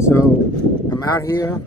So I'm out here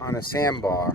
on a sandbar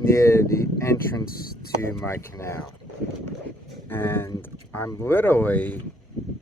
near the entrance to my canal, and I'm literally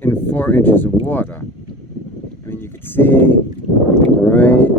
in 4 inches of water. I mean, you can see right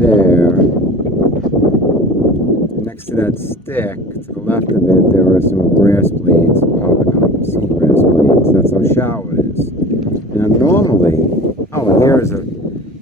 there, next to that stick, to the left of it, there are some grass blades, seed grass blades. That's how shallow it is. Now normally, and here is a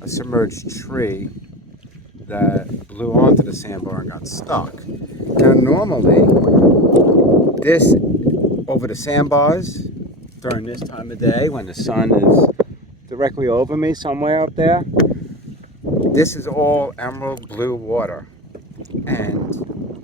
submerged tree that blew onto the sandbar and got stuck. Now normally, this over the sandbars during this time of day when the sun is directly over me somewhere up there, this is all emerald blue water, and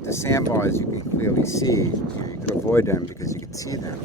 the sandbars you can clearly see. You can avoid them because you can see them,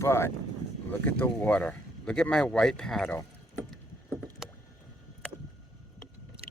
but look at the water. Look at my white paddle.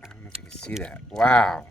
I don't know if you can see that. Wow,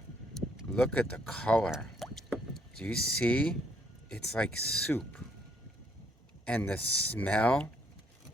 look at the color. Do you see? It's like soup. And the smell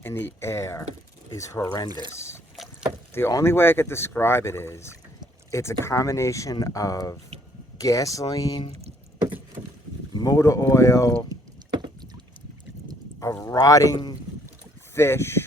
in the air is horrendous. The only way I could describe it is, it's a combination of gasoline, motor oil, a rotting fish,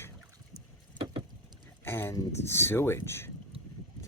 and sewage.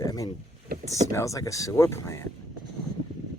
I mean, it smells like a sewer plant.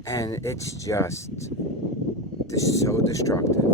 And it's just so destructive.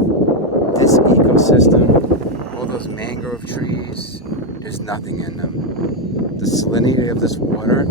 This ecosystem, all those mangrove trees, there's nothing in them. The salinity of this water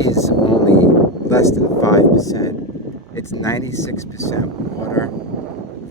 is only less than 5%. It's 96% water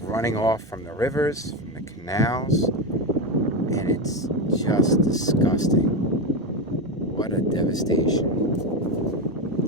running off from the rivers, from the canals, and it's just disgusting. What a devastation.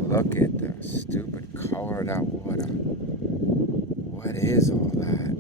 Look at the stupid color of that water. What is all that?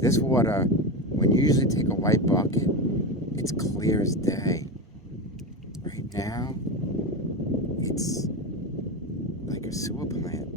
This water, when you usually take a white bucket, it's clear as day. Right now, it's like a sewer plant.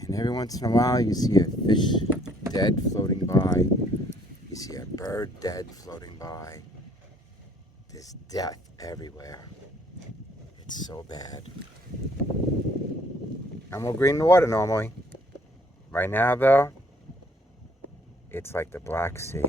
And every once in a while, you see a fish dead floating by. You see a bird dead floating by. There's death everywhere. It's so bad. And we'll green the water normally. Right now, though, it's like the Black Sea.